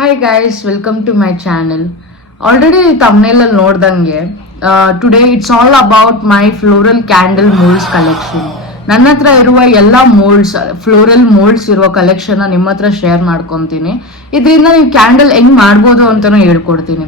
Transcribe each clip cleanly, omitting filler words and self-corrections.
Hi guys, welcome to my channel. Already thumbnail ಅಲ್ಲಿ ನೋಡ್ದಂಗೆ today it's all about my floral candle molds collection. ನನ್ನ ಹತ್ರ ಇರುವ ಎಲ್ಲ molds floral molds ಇರುವ ಕಲೆಕ್ಷನ್ ನಿಮ್ಮ ಹತ್ರ ಶೇರ್ ಮಾಡ್ಕೊಂತೀನಿ. ಇದರಿಂದ ನೀವು ಕ್ಯಾಂಡಲ್ ಹೆಂಗ್ ಮಾಡ್ಬೋದು ಅಂತಾನೂ ಹೇಳ್ಕೊಡ್ತೀನಿ.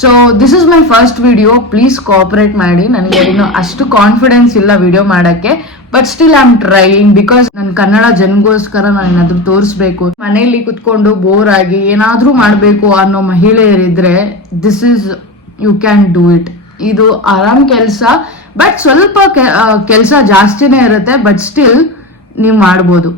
So this is my first video, please cooperate ಮಾಡಿ. ನನಗೆ ಇನ್ನು ಅಷ್ಟು ಕಾನ್ಫಿಡೆನ್ಸ್ ಇಲ್ಲ ವಿಡಿಯೋ ಮಾಡಕ್ಕೆ, but still I am trying because ನನ್ನ ಕನ್ನಡ ಜನಗೋಸ್ಕರ ನಾನು ಏನಾದ್ರು ತೋರಿಸ್ಬೇಕು. ಮನೆಯಲ್ಲಿ ಕುತ್ಕೊಂಡು ಬೋರ್ ಆಗಿ ಏನಾದ್ರೂ ಮಾಡಬೇಕು ಅನ್ನೋ ಮಹಿಳೆಯರಿದ್ರೆ this is you can do it. ಇದು ಆರಾಮ್ ಕೆಲಸ, ಬಟ್ ಸ್ವಲ್ಪ ಕೆಲಸ ಜಾಸ್ತಿನೇ ಇರುತ್ತೆ, ಬಟ್ ಸ್ಟಿಲ್ ನೀವು ಮಾಡ್ಬೋದು.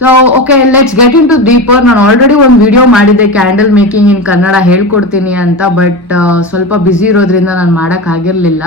So okay, let's get into deeper. ನಾನು ಆಲ್ರೆಡಿ ಒಂದು ವಿಡಿಯೋ ಮಾಡಿದ್ದೆ ಕ್ಯಾಂಡಲ್ ಮೇಕಿಂಗ್ ಇನ್ ಕನ್ನಡ ಹೇಳ್ಕೊಡ್ತೀನಿ ಅಂತ, ಬಟ್ ಸ್ವಲ್ಪ ಬ್ಯುಸಿ ಇರೋದ್ರಿಂದ ನಾನು ಮಾಡಕ್ ಆಗಿರ್ಲಿಲ್ಲ.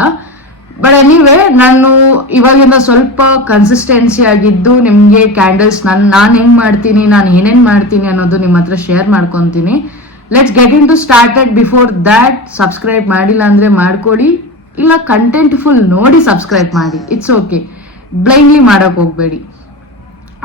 ಬಟ್ ಎನಿವೇ, ನಾನು ಇವಾಗಿಂದ ಸ್ವಲ್ಪ ಕನ್ಸಿಸ್ಟೆನ್ಸಿ ಆಗಿದ್ದು ನಿಮಗೆ ಕ್ಯಾಂಡಲ್ಸ್ ನಾನು ಹೆಂಗ್ ಮಾಡ್ತೀನಿ, ನಾನು ಏನೇನ್ ಮಾಡ್ತೀನಿ ಅನ್ನೋದು ನಿಮ್ಮ ಹತ್ರ ಶೇರ್ ಮಾಡ್ಕೊತೀನಿ. Let's get into started. Before that, subscribe ಮಾಡಿಲ್ಲ ಅಂದ್ರೆ ಮಾಡ್ಕೊಳ್ಳಿ, ಇಲ್ಲ ಕಂಟೆಂಟ್ ಫುಲ್ ನೋಡಿ ಸಬ್ಸ್ಕ್ರೈಬ್ ಮಾಡಿ. ಇಟ್ಸ್ ಓಕೆ, ಬ್ಲೈಂಡ್ಲಿ ಮಾಡಕ್ ಹೋಗ್ಬೇಡಿ.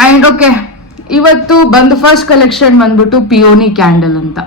ಅಂಡ್ ಓಕೆ, ಇವತ್ತು ಬಂದು ಫಸ್ಟ್ ಕಲೆಕ್ಷನ್ ಬಂದ್ಬಿಟ್ಟು ಪಿಯೋನಿ ಕ್ಯಾಂಡಲ್ ಅಂತ.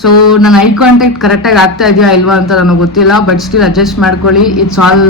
ಸೊ ನನ್ನ ಐ ಕಾಂಟ್ಯಾಕ್ಟ್ ಕರೆಕ್ಟಾಗಿ ಆಗ್ತಾ ಇದೆಯಾ ಇಲ್ವಾ ಅಂತ ನನಗೆ ಗೊತ್ತಿಲ್ಲ, ಬಟ್ ಸ್ಟಿಲ್ ಅಡ್ಜಸ್ಟ್ ಮಾಡ್ಕೊಳ್ಳಿ. ಇಟ್ಸ್ ಆಲ್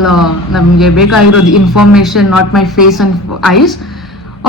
ನಮಗೆ ಬೇಕಾಗಿರೋದು information, not my face and eyes.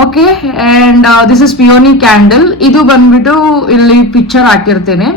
Okay, and this is peony candle. ಇದು ಬಂದ್ಬಿಟ್ಟು ಇಲ್ಲಿ ಪಿಕ್ಚರ್ ಹಾಕಿರ್ತೇನೆ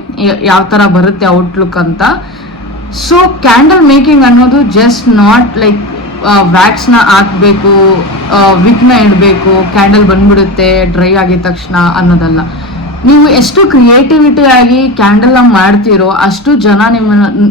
ಯಾವ ತರ ಬರುತ್ತೆ ಔಟ್ಲುಕ್ ಅಂತ. ಸೊ ಕ್ಯಾಂಡಲ್ ಮೇಕಿಂಗ್ ಅನ್ನೋದು ಜಸ್ಟ್ ನಾಟ್ ಲೈಕ್ ವ್ಯಾಕ್ಸ್ ನ ಹಾಕ್ಬೇಕು, ವಿಕ್ ನ ಇಡಬೇಕು, ಕ್ಯಾಂಡಲ್ ಬಂದ್ಬಿಡುತ್ತೆ ಡ್ರೈ ಆಗಿದ ತಕ್ಷಣ ಅನ್ನೋದಲ್ಲ. ನೀವು ಎಷ್ಟು ಕ್ರಿಯೇಟಿವಿಟಿ ಆಗಿ ಕ್ಯಾಂಡಲ್ ಮಾಡ್ತೀರೋ ಅಷ್ಟು ಜನ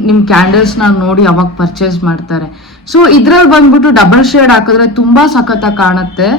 ನಿಮ್ ಕ್ಯಾಂಡಲ್ಸ್ ನ ನೋಡಿ ಅವಾಗ ಪರ್ಚೇಸ್ ಮಾಡ್ತಾರೆ. ಸೊ ಇದ್ರಲ್ಲಿ ಬಂದ್ಬಿಟ್ಟು ಡಬಲ್ ಶೇಡ್ ಹಾಕಿದ್ರೆ ತುಂಬಾ ಸಖತ್ತಾಗಿ ಕಾಣುತ್ತೆ.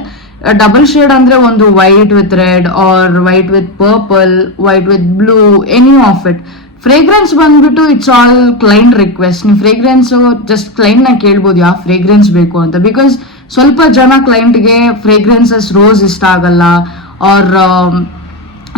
ಡಬಲ್ ಶೇಡ್ ಅಂದ್ರೆ ಒಂದು white with red or white with purple, white with blue, any of it. Fragrance ಬಂದ್ಬಿಟ್ಟು ಇಟ್ಸ್ ಆಲ್ ಕ್ಲೈಂಟ್ ರಿಕ್ವೆಸ್ಟ್. ನೀವು ಫ್ರೇಗ್ರೆನ್ಸ್ ಜಸ್ಟ್ ಕ್ಲೈಂಟ್ ನ ಕೇಳ್ಬೋದು ಯಾವ ಫ್ರೇಗ್ರೆನ್ಸ್ ಬೇಕು ಅಂತ. ಬಿಕಾಸ್ ಸ್ವಲ್ಪ ಜನ ಕ್ಲೈಂಟ್ಗೆ ಫ್ರೇಗ್ರೆನ್ಸಸ್ ರೋಸ್ ಇಷ್ಟ ಆಗಲ್ಲ, ಆರ್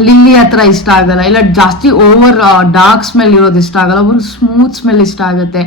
ಲಿಲ್ಲಿ ಹತ್ರ ಇಷ್ಟ ಆಗಲ್ಲ, ಇಲ್ಲ ಜಾಸ್ತಿ ಓವರ್ ಡಾರ್ಕ್ ಸ್ಮೆಲ್ ಇರೋದು ಇಷ್ಟ ಆಗಲ್ಲ, ಒಂದು ಸ್ಮೂತ್ ಸ್ಮೆಲ್ ಇಷ್ಟ ಆಗುತ್ತೆ.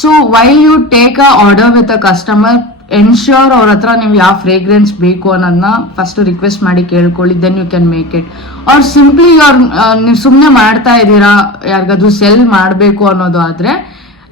So while you take a order with a customer, ensure ಅವ್ರ ಹತ್ರ ನೀವು ಯಾವ ಫ್ರೇಗ್ರೆನ್ಸ್ ಬೇಕು ಅನ್ನೋದನ್ನ ಫಸ್ಟ್ ರಿಕ್ವೆಸ್ಟ್ ಮಾಡಿ ಕೇಳ್ಕೊಳ್ಳಿ, then you can make it. ಅವ್ರು ಸಿಂಪ್ಲಿ ನೀವು ಸುಮ್ಮನೆ ಮಾಡ್ತಾ ಇದ್ದೀರಾ, ಯಾರಿಗಾದ್ರೂ ಸೆಲ್ ಮಾಡಬೇಕು ಅನ್ನೋದು ಆದ್ರೆ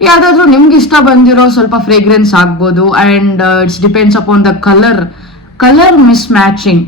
ಯಾವ್ದಾದ್ರು ನಿಮ್ಗೆ ಇಷ್ಟ ಬಂದಿರೋ ಸ್ವಲ್ಪ ಫ್ರೇಗ್ರೆನ್ಸ್ ಆಗ್ಬೋದು. And it's depends upon the colour miss matching.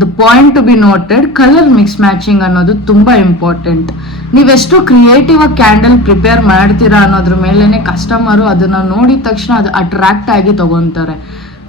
The point to be noted, colour mix matching ಅನ್ನೋದು ತುಂಬಾ ಇಂಪಾರ್ಟೆಂಟ್. ನೀವೆಷ್ಟು ಕ್ರಿಯೇಟಿವ್ ಆಗಿ ಕ್ಯಾಂಡಲ್ ಪ್ರಿಪೇರ್ ಮಾಡ್ತೀರಾ ಅನ್ನೋದ್ರ ಮೇಲೆನೆ ಕಸ್ಟಮರು ಅದನ್ನ ನೋಡಿದ ತಕ್ಷಣ ಅದು ಅಟ್ರಾಕ್ಟ್ ಆಗಿ ತಗೊಂತಾರೆ.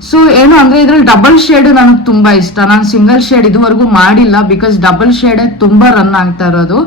ಸೊ ಏನು ಅಂದ್ರೆ ಇದ್ರಲ್ಲಿ ಡಬಲ್ ಶೇಡ್ ನನಗೆ ತುಂಬಾ ಇಷ್ಟ. ನಾನು ಸಿಂಗಲ್ ಶೇಡ್ ಇದುವರೆಗೂ ಮಾಡಿಲ್ಲ, ಬಿಕಾಸ್ ಡಬಲ್ ಶೇಡ್ ತುಂಬಾ ರನ್ ಆಗ್ತಾ ಇರೋದು.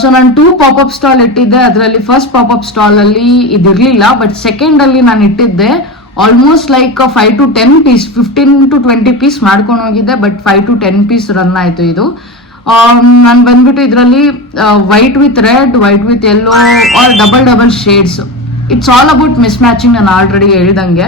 ಸೊ ನಾನು 2 ಪಾಪ್ಅಪ್ ಸ್ಟಾಲ್ ಇಟ್ಟಿದ್ದೆ. ಅದರಲ್ಲಿ ಫಸ್ಟ್ ಪಾಪ್ಅಪ್ ಸ್ಟಾಲ್ ಅಲ್ಲಿ ಇದಿರ್ಲಿಲ್ಲ, ಬಟ್ ಸೆಕೆಂಡ್ ಅಲ್ಲಿ ನಾನು ಇಟ್ಟಿದ್ದೆ. Almost like 5 to 10 piece, 15 to 20 piece ಮಾಡ್ಕೊಂಡು ಹೋಗಿದ್ದೆ, ಬಟ್ 5 to 10 ಪೀಸ್ ರನ್ ಆಯ್ತು ಇದು. ನಾನು ಬಂದ್ಬಿಟ್ಟು ಇದರಲ್ಲಿ white with red, white with yellow or double shades. It's all about miss matching. ನಾನು ಆಲ್ರೆಡಿ ಹೇಳ್ದಂಗೆ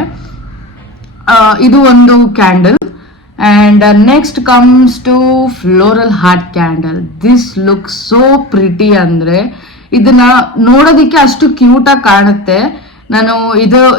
ಇದು ಒಂದು candle. And next comes to floral heart candle. This look so pretty, ಅಂದ್ರೆ ಇದನ್ನ ನೋಡೋದಿಕ್ಕೆ ಅಷ್ಟು ಕ್ಯೂಟ್ ಆಗಿ ಕಾಣುತ್ತೆ. ನಾನು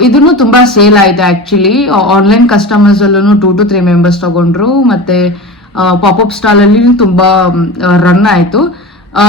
ಇದನ್ನು ತುಂಬಾ ಸೇಲ್ ಆಯ್ತು ಆಕ್ಚುಲಿ. ಆನ್ಲೈನ್ ಕಸ್ಟಮರ್ಸ್ ಅಲ್ಲೂ 2 to 3 ಮೆಂಬರ್ಸ್ ತಗೊಂಡ್ರು, ಮತ್ತೆ ಪಾಪ್ಅಪ್ ಸ್ಟಾಲ್ ಅಲ್ಲಿ ತುಂಬಾ ರನ್ ಆಯ್ತು.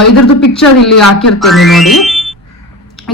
ಇದ್ರದ್ದು ಪಿಕ್ಚರ್ ಇಲ್ಲಿ ಹಾಕಿರ್ತೇನೆ ನೋಡಿ.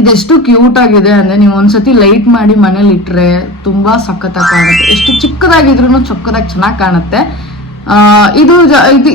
ಇದೆಷ್ಟು ಕ್ಯೂಟ್ ಆಗಿದೆ ಅಂದ್ರೆ ನೀವು ಒಂದ್ಸತಿ ಲೈಟ್ ಮಾಡಿ ಮನೇಲಿ ಇಟ್ರೆ ತುಂಬಾ ಸಖತ್ತಾಗಿ ಕಾಣುತ್ತೆ. ಎಷ್ಟು ಚಿಕ್ಕದಾಗಿದ್ರು ಚೊಕ್ಕದಾಗಿ ಚೆನ್ನಾಗಿ ಕಾಣುತ್ತೆ.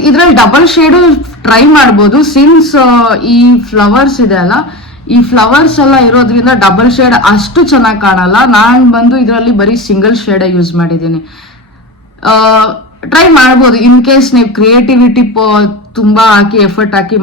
ಇದ್ರಲ್ಲಿ ಡಬಲ್ ಶೇಡ್ ಟ್ರೈ ಮಾಡ್ಬೋದು. ಸಿನ್ಸ್ ಈ ಫ್ಲವರ್ಸ್ ಇದೆ ಅಲ್ಲ, ಈ ಫ್ಲವರ್ಸ್ ಎಲ್ಲ ಇರೋದ್ರಿಂದ ಡಬಲ್ ಶೇಡ್ ಅಷ್ಟು ಚೆನ್ನಾಗಿ ಕಾಣಲ್ಲ. ನಾನು ಬಂದು ಇದರಲ್ಲಿ ಬರೀ ಸಿಂಗಲ್ ಶೇಡ್ ಯೂಸ್ ಮಾಡಿದ್ದೀನಿ. ಟ್ರೈ ಮಾಡ್ಬೋದು ಇನ್ ಕೇಸ್ ನೀವು ಕ್ರಿಯೇಟಿವಿಟಿ ತುಂಬಾ ಹಾಕಿ ಎಫರ್ಟ್ ಹಾಕಿ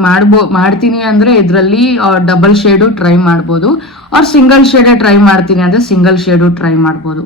ಮಾಡ್ತೀನಿ ಅಂದ್ರೆ ಇದರಲ್ಲಿ ಡಬಲ್ ಶೇಡು ಟ್ರೈ ಮಾಡ್ಬೋದು, ಆರ್ ಸಿಂಗಲ್ ಶೇಡೇ ಟ್ರೈ ಮಾಡ್ತೀನಿ ಅಂದ್ರೆ ಸಿಂಗಲ್ ಶೇಡು ಟ್ರೈ ಮಾಡ್ಬೋದು.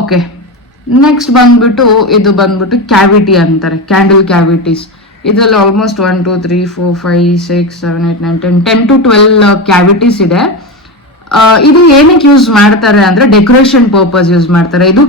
ಓಕೆ, ನೆಕ್ಸ್ಟ್ ಬಂದ್ಬಿಟ್ಟು ಇದು ಬಂದ್ಬಿಟ್ಟು ಕ್ಯಾವಿಟಿ ಅಂತಾರೆ, ಕ್ಯಾಂಡಲ್ ಕ್ಯಾವಿಟೀಸ್. ಇದರಲ್ಲಿ ಆಲ್ಮೋಸ್ಟ್ 1 2 3 4 5 6 7 8 9 10 to 12 ಕ್ಯಾವಿಟೀಸ್ ಇದೆ. ಇದು ಏನಕ್ಕೆ ಯೂಸ್ ಮಾಡ್ತಾರೆ ಅಂದ್ರೆ ಡೆಕೋರೇಷನ್ ಪರ್ಪಸ್ ಯೂಸ್ ಮಾಡ್ತಾರೆ. ಇದು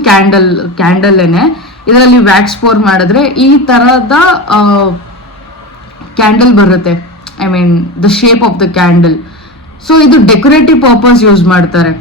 ಕ್ಯಾಂಡಲ್ಲೇನೆ. ಇದರಲ್ಲಿ ವ್ಯಾಕ್ಸ್ ಪೋರ್ ಮಾಡಿದ್ರೆ ಈ ತರದ ಕ್ಯಾಂಡಲ್ ಬರುತ್ತೆ, I mean the shape of the candle. So ಇದು ಡೆಕೋರೇಟಿವ್ ಪರ್ಪಸ್ ಯೂಸ್ ಮಾಡ್ತಾರೆ.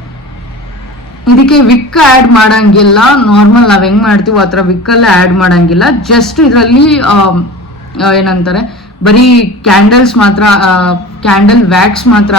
ಇದಕ್ಕೆ ವಿಕ್ ಆಡ್ ಮಾಡಂಗಿಲ್ಲ. ನಾರ್ಮಲ್ ನಾವ್ ಹೆಂಗ್ ಮಾಡ್ತೀವಿ ಆತರ ವಿಕ್ ಅಲ್ಲೇ ಆಡ್ ಮಾಡಂಗಿಲ್ಲ. ಜಸ್ಟ್ ಇದರಲ್ಲಿ ಏನಂತಾರೆ ಬರೀ ಕ್ಯಾಂಡಲ್ಸ್ ಮಾತ್ರ, ಕ್ಯಾಂಡಲ್ ವ್ಯಾಕ್ಸ್ ಮಾತ್ರ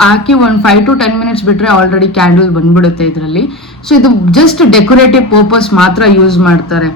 ಹಾಕಿ ಒಂದು 5 to 10 minutes ಬಿಟ್ರೆ ಆಲ್ರೆಡಿ ಕ್ಯಾಂಡಲ್ ಬಂದ್ಬಿಡುತ್ತೆ ಇದರಲ್ಲಿ. ಸೊ ಇದು ಜಸ್ಟ್ ಡೆಕೋರೇಟಿವ್ ಪರ್ಪಸ್ ಮಾತ್ರ ಯೂಸ್ ಮಾಡ್ತಾರೆ.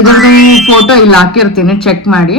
ಇದೊಂದು ಫೋಟೋ ಇಲ್ಲಿ ಹಾಕಿರ್ತೀನಿ, ಚೆಕ್ ಮಾಡಿ.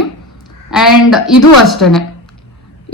ಅಂಡ್ ಇದು ಅಷ್ಟೇನೆ,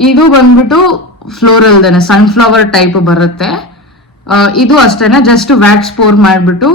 ಇದು ಬಂದ್ಬಿಟ್ಟು ಫ್ಲೋರಲ್ದೇನೆ, ಸನ್ಫ್ಲವರ್ ಟೈಪ್ ಬರುತ್ತೆ. ಇದು ಅಷ್ಟೇನೆ, ಜಸ್ಟ್ ವ್ಯಾಕ್ಸ್ ಪೋರ್ ಮಾಡಿಬಿಟ್ಟು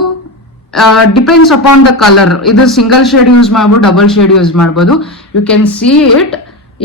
ಡಿಪೆಂಡ್ಸ್ ಅಪಾನ್ ದ ಕಲರ್. ಇದು ಸಿಂಗಲ್ ಶೇಡ್ ಯೂಸ್ ಮಾಡ್ಬೋದು, ಡಬಲ್ ಶೇಡ್ ಯೂಸ್ ಮಾಡ್ಬೋದು. You can see it.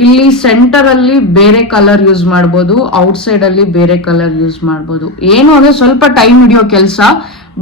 ಇಲ್ಲಿ ಸೆಂಟರ್ ಅಲ್ಲಿ ಬೇರೆ ಕಲರ್ ಯೂಸ್ ಮಾಡ್ಬೋದು, ಔಟ್ ಸೈಡ್ ಅಲ್ಲಿ ಬೇರೆ ಕಲರ್ ಯೂಸ್ ಮಾಡ್ಬೋದು. ಏನು ಅಂದ್ರೆ ಸ್ವಲ್ಪ ಟೈಮ್ ಹಿಡಿಯೋ ಕೆಲಸ,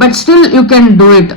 but still you can do it.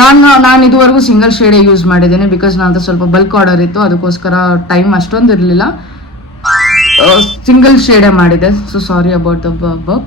ನಾನು ಇದುವರೆಗೂ ಸಿಂಗಲ್ ಶೇಡೇ ಯೂಸ್ ಮಾಡಿದ್ದೇನೆ, ಬಿಕಾಸ್ ನಾನು ಸ್ವಲ್ಪ ಬಲ್ಕ್ ಆರ್ಡರ್ ಇತ್ತು, ಅದಕ್ಕೋಸ್ಕರ ಟೈಮ್ ಅಷ್ಟೊಂದು ಇರಲಿಲ್ಲ. ಸಿಂಗಲ್ ಶೇಡೇ ಮಾಡಿದೆ, so sorry about the bub.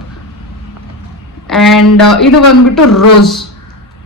And ಇದು ಬಂದ್ಬಿಟ್ಟು ರೋಸ್.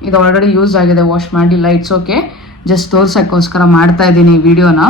ಇದು ಆಲ್ರೆಡಿ ಯೂಸ್ ಆಗಿದೆ, ವಾಶ್ ಮಾಡಿಲ್ಲ, ಇಟ್ಸ್ ಓಕೆ. ಜಸ್ಟ್ ತೋರ್ಸಕ್ಕೋಸ್ಕರ ಮಾಡ್ತಾ ಇದ್ದೀನಿ ಈ ವಿಡಿಯೋನ.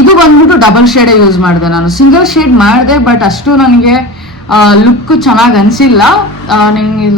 ಇದು ಬಂದ್ಬಿಟ್ಟು ಡಬಲ್ ಶೇಡೇ ಯೂಸ್ ಮಾಡಿದೆ. ನಾನು ಸಿಂಗಲ್ ಶೇಡ್ ಮಾಡಿದೆ, ಬಟ್ ಅಷ್ಟು ನನಗೆ ಲುಕ್ ಚೆನ್ನಾಗಿ ಅನಿಸಿಲ್ಲ. ನಿಮ್ಗೆ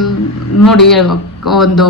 ನೋಡಿ ಒಂದು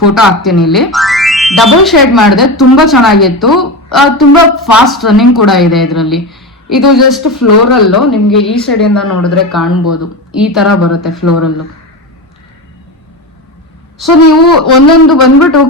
ಫೋಟೋ ಹಾಕ್ತೀನಿ ಇಲ್ಲಿ. ಡಬಲ್ ಶೇಡ್ ಮಾಡಿದೆ, ತುಂಬಾ ಚೆನ್ನಾಗಿತ್ತು, ತುಂಬಾ ಫಾಸ್ಟ್ ರನ್ನಿಂಗ್ ಕೂಡ ಇದೆ ಇದರಲ್ಲಿ. ಇದು ಜಸ್ಟ್ ಫ್ಲೋರಲ್ಲು, ನಿಮ್ಗೆ ಈ ಸೈಡ್ ಇಂದ ನೋಡಿದ್ರೆ ಕಾಣ್ಬೋದು, ಈ ತರ ಬರುತ್ತೆ ಫ್ಲೋರಲ್ಲು. ಸೊ ನೀವು ಒಂದೊಂದು ಬಂದ್ಬಿಟ್ಟು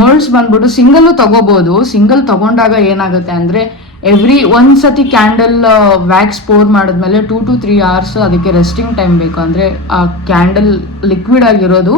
ಮೋಲ್ಡ್ಸ್ ಬಂದ್ಬಿಟ್ಟು ಸಿಂಗಲ್ ತಗೋಬಹುದು. ಸಿಂಗಲ್ ತಗೊಂಡಾಗ ಏನಾಗುತ್ತೆ ಅಂದ್ರೆ ಒಂದ್ಸತಿ ಕ್ಯಾಂಡಲ್ ವ್ಯಾಕ್ಸ್ ಪೋರ್ ಮಾಡಿದ್ಮೇಲೆ 2 to 3 hours ಅದಕ್ಕೆ ರೆಸ್ಟಿಂಗ್ ಟೈಮ್ ಬೇಕು. ಅಂದ್ರೆ ಆ ಕ್ಯಾಂಡಲ್ ಲಿಕ್ವಿಡ್ ಆಗಿರೋದು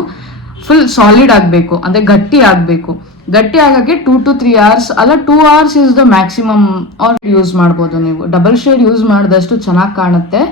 ಫುಲ್ ಸಾಲಿಡ್ ಆಗಬೇಕು, ಅಂದ್ರೆ ಗಟ್ಟಿ ಆಗಬೇಕು. ಗಟ್ಟಿ ಆಗಕ್ಕೆ 2 to 3 hours ಅಲ್ಲ, 2 hours is the maximum or use ಮಾಡ್ಬೋದು ನೀವು. ಡಬಲ್ ಶೇಡ್ ಯೂಸ್ ಮಾಡಿದಷ್ಟು ಚೆನ್ನಾಗಿ ಕಾಣುತ್ತೆ.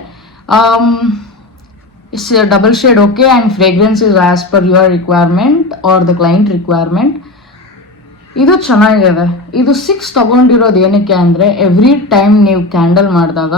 Double shade okay, and fragrance is as per your requirement or the client requirement. ಇದು ಚೆನ್ನಾಗಿದೆ. ಇದು 6 ತಗೊಂಡಿರೋದು ಏನಕ್ಕೆ ಅಂದರೆ, ಎವ್ರಿ ಟೈಮ್ ನೀವು ಕ್ಯಾಂಡಲ್ ಮಾಡಿದಾಗ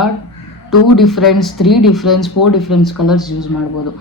2 difference 3 difference 4 difference colours use ಮಾಡ್ಬೋದು.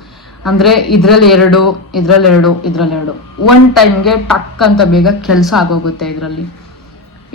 ಅಂದರೆ ಇದರಲ್ಲಿ 2, ಇದರಲ್ಲಿ 2 ಒನ್ ಟೈಮ್ಗೆ ಟಕ್ ಅಂತ ಬೇಗ ಕೆಲಸ ಆಗೋಗುತ್ತೆ ಇದರಲ್ಲಿ.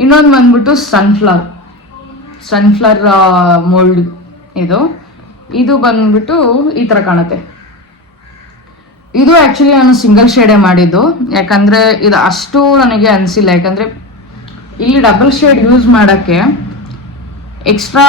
ಇನ್ನೊಂದು ಬಂದ್ಬಿಟ್ಟು ಸನ್ಫ್ಲವರ್ ಮೋಲ್ಡ್. ಇದು ಬಂದ್ಬಿಟ್ಟು ಈ ಥರ ಕಾಣುತ್ತೆ. ಇದು ಆ್ಯಕ್ಚುಲಿ ನಾನು ಸಿಂಗಲ್ ಶೇಡೇ ಮಾಡಿದ್ದು, ಯಾಕಂದರೆ ಇದು ಅಷ್ಟು ನನಗೆ ಅನಿಸಿಲ್ಲ. ಯಾಕಂದರೆ ಇಲ್ಲಿ ಡಬಲ್ ಶೇಡ್ ಯೂಸ್ ಮಾಡೋಕ್ಕೆ ಎಕ್ಸ್ಟ್ರಾ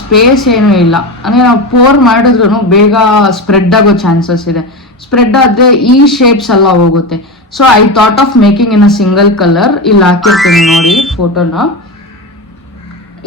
ಸ್ಪೇಸ್ ಏನೂ ಇಲ್ಲ. ಅಂದರೆ ನಾವು ಪೋರ್ ಮಾಡಿದ್ರೂ ಬೇಗ ಸ್ಪ್ರೆಡ್ ಆಗೋ ಚಾನ್ಸಸ್ ಇದೆ. ಸ್ಪ್ರೆಡ್ ಆದರೆ ಈ ಶೇಪ್ಸ್ ಎಲ್ಲ ಹೋಗುತ್ತೆ. So I thought of making in a single colour. ಇಲ್ಲಿ ಹಾಕಿರ್ತೀನಿ ನೋಡಿ ಫೋಟೋನ.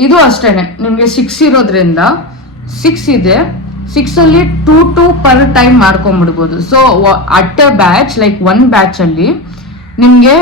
ಇದು ಅಷ್ಟೇನೆ, ನಿಮಗೆ 6 ಇರೋದ್ರಿಂದ 6 ಇದೆ. 6 ಅಲ್ಲಿ 2 ಪರ್ ಟೈಮ್ ಮಾಡ್ಕೊಂಡ್ಬಿಡ್ಬೋದು. So at a batch, like 1 batch ಅಲ್ಲಿ ನಿಮಗೆ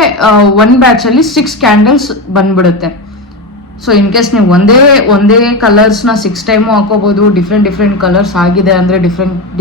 1 ಬ್ಯಾಚ್ ಅಲ್ಲಿ 6 ಕ್ಯಾಂಡಲ್ಸ್ ಬಂದ್ಬಿಡುತ್ತೆ. ಸೊ ಇನ್ ಕೇಸ್ ನೀವು ಒಂದೇ ಕಲರ್ಸ್ನ 6 ಟೈಮು ಹಾಕೋಬಹುದು. ಡಿಫ್ರೆಂಟ್ ಕಲರ್ಸ್ ಆಗಿದೆ ಅಂದರೆ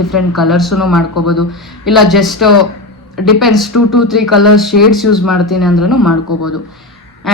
ಡಿಫ್ರೆಂಟ್ ಕಲರ್ಸನ್ನು ಮಾಡ್ಕೋಬಹುದು. ಇಲ್ಲ just depends 2 to 3 colours shades use ಮಾಡ್ತೀನಿ ಅಂದ್ರೂ ಮಾಡ್ಕೋಬಹುದು.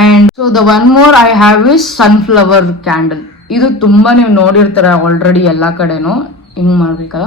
And so the one more I have is sunflower candle. ಇದು ತುಂಬ ನೀವು ನೋಡಿರ್ತಾರೆ ಆಲ್ರೆಡಿ ಎಲ್ಲ ಕಡೆನೂ ಹಿಂಗೆ ಮಾಡ್ಬೇಕಲ್ಲ.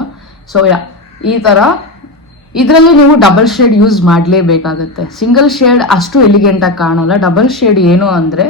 ಸೊ ಈ ಥರ ಇದರಲ್ಲಿ ನೀವು ಡಬಲ್ ಶೇಡ್ ಯೂಸ್ ಮಾಡಲೇಬೇಕಾಗುತ್ತೆ. ಸಿಂಗಲ್ ಶೇಡ್ ಅಷ್ಟು ಎಲಿಗೆಂಟಾಗಿ ಕಾಣಲ್ಲ. ಡಬಲ್ ಶೇಡ್ ಏನು ಅಂದರೆ,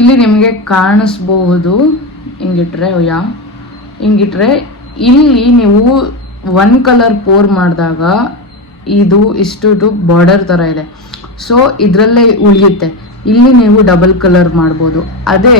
ಇಲ್ಲಿ ನಿಮಗೆ ಕಾಣಿಸ್ಬಹುದು, ಹಿಂಗಿಟ್ರೆ ಇಲ್ಲಿ ನೀವು 1 ಕಲರ್ ಪೋರ್ ಮಾಡಿದಾಗ ಇದು ಇಷ್ಟು ಬಾರ್ಡರ್ ಥರ ಇದೆ. ಸೊ ಇದರಲ್ಲೇ ಉಳಿಯುತ್ತೆ. ಇಲ್ಲಿ ನೀವು ಡಬಲ್ ಕಲರ್ ಮಾಡ್ಬೋದು. ಅದೇ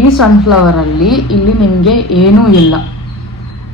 ಈ ಸನ್ಫ್ಲವರಲ್ಲಿ ಇಲ್ಲಿ ನಿಮಗೆ ಏನೂ ಇಲ್ಲ.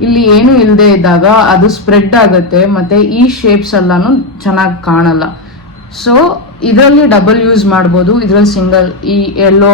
ಇಲ್ಲಿ ಏನೂ ಇಲ್ಲದೆ ಇದ್ದಾಗ ಅದು ಸ್ಪ್ರೆಡ್ ಆಗುತ್ತೆ, ಮತ್ತು ಈ ಶೇಪ್ಸ್ ಎಲ್ಲಾನು ಚೆನ್ನಾಗಿ ಕಾಣಲ್ಲ. ಸೊ ಇದರಲ್ಲಿ ಡಬಲ್ ಯೂಸ್ ಮಾಡ್ಬೋದು, ಇದರಲ್ಲಿ ಸಿಂಗಲ್. ಈ ಯೆಲ್ಲೋ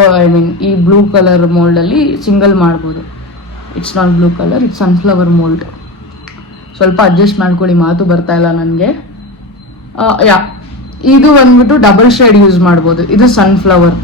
ಈ ಬ್ಲೂ ಕಲರ್ ಮೋಲ್ಡಲ್ಲಿ ಸಿಂಗಲ್ ಮಾಡ್ಬೋದು. It's not blue colour, it's sunflower mould. ಸ್ವಲ್ಪ ಅಡ್ಜಸ್ಟ್ ಮಾಡ್ಕೊಳ್ಳಿ, ಮಾತು ಬರ್ತಾ ಇಲ್ಲ ನನಗೆ. ಇದು ಬಂದ್ಬಿಟ್ಟು ಡಬಲ್ ಶೇಡ್ ಯೂಸ್ ಮಾಡ್ಬೋದು. ಇದು sunflower.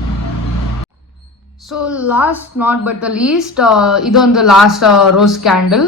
So last not but the least, ಇದೊಂದು last rose candle,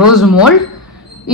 rose mould.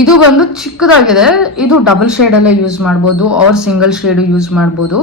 ಇದು ಬಂದು ಚಿಕ್ಕದಾಗಿದೆ. ಇದು ಡಬಲ್ ಶೇಡಲ್ಲೇ ಯೂಸ್ ಮಾಡ್ಬೋದು, ಆರ್ ಸಿಂಗಲ್ ಶೇಡು ಯೂಸ್ ಮಾಡ್ಬೋದು.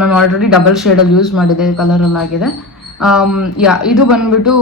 ನಾನು ಆಲ್ರೆಡಿ ಡಬಲ್ ಶೇಡಲ್ಲಿ ಯೂಸ್ ಮಾಡಿದೆ, ಕಲರಲ್ಲಾಗಿದೆ. ಇದು ಬಂದ್ಬಿಟ್ಟು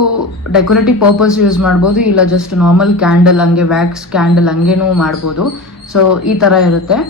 ಡೆಕೋರೇಟಿವ್ ಪರ್ಪಸ್ ಯೂಸ್ ಮಾಡ್ಬೋದು, ಇಲ್ಲ ಜಸ್ಟ್ ನಾರ್ಮಲ್ ಕ್ಯಾಂಡಲ್ ಹಂಗೆ ವ್ಯಾಕ್ಸ್ ಕ್ಯಾಂಡಲ್ ಹಂಗೇನೂ ಮಾಡ್ಬೋದು. ಸೊ ಈ ಥರ ಇರುತ್ತೆ.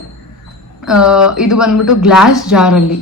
ಇದು ಬಂದ್ಬಿಟ್ಟು ಗ್ಲಾಸ್ ಜಾರಲ್ಲಿ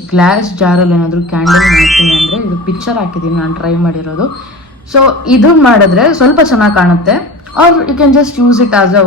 ಏನಾದರೂ ಕ್ಯಾಂಡಲ್ ಮಾಡ್ತೀನಿ ಅಂದರೆ, ಇದು ಪಿಕ್ಚರ್ ಹಾಕಿದ್ದೀನಿ ನಾನು ಟ್ರೈ ಮಾಡಿರೋದು. ಸೊ ಇದನ್ನ ಮಾಡಿದ್ರೆ ಸ್ವಲ್ಪ ಚೆನ್ನಾಗಿ ಕಾಣುತ್ತೆ. Or you can just use it as a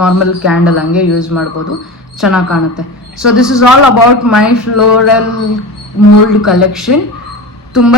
normal candle ಹಂಗೆ ಯೂಸ್ ಮಾಡ್ಬೋದು, ಚೆನ್ನಾಗಿ ಕಾಣುತ್ತೆ. So this is all about my floral mould collection. ತುಂಬ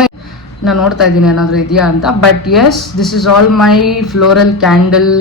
ನಾನು ನೋಡ್ತಾ ಇದ್ದೀನಿ ಏನಾದರೂ ಇದೆಯಾ ಅಂತ. But yes, this is all my floral candle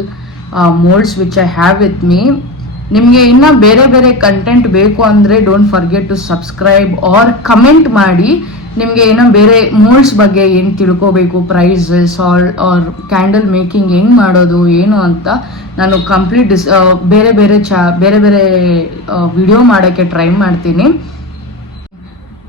moulds which I have with me. ನಿಮಗೆ ಇನ್ನೂ ಬೇರೆ ಬೇರೆ ಕಂಟೆಂಟ್ ಬೇಕು ಅಂದರೆ don't forget to subscribe or comment ಮಾಡಿ. ನಿಮಗೆ ಏನೋ ಬೇರೆ ಮೋಲ್ಡ್ಸ್ ಬಗ್ಗೆ ಏನು ತಿಳ್ಕೋಬೇಕು, ಪ್ರೈಸಸ್ ಆರ್ ಕ್ಯಾಂಡಲ್ ಮೇಕಿಂಗ್ ಹೆಂಗೆ ಮಾಡೋದು ಏನು ಅಂತ ನಾನು ಕಂಪ್ಲೀಟ್ ಬೇರೆ ಬೇರೆ ವಿಡಿಯೋ ಮಾಡೋಕ್ಕೆ ಟ್ರೈ ಮಾಡ್ತೀನಿ.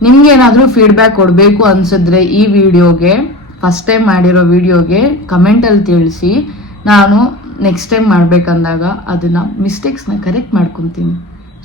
ನಿಮ್ಗೆ ಏನಾದರೂ ಫೀಡ್ಬ್ಯಾಕ್ ಕೊಡಬೇಕು ಅನ್ಸಿದ್ರೆ ಈ ವಿಡಿಯೋಗೆ, ಫಸ್ಟ್ ಟೈಮ್ ಮಾಡಿರೋ ವಿಡಿಯೋಗೆ ಕಮೆಂಟಲ್ಲಿ ತಿಳಿಸಿ. ನಾನು ನೆಕ್ಸ್ಟ್ ಟೈಮ್ ಮಾಡಬೇಕಂದಾಗ ಅದನ್ನು ಮಿಸ್ಟೇಕ್ಸ್ನ ಕರೆಕ್ಟ್ ಮಾಡ್ಕೊತೀನಿ.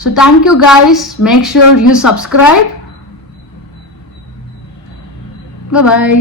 So thank you guys, make sure you subscribe. Bye.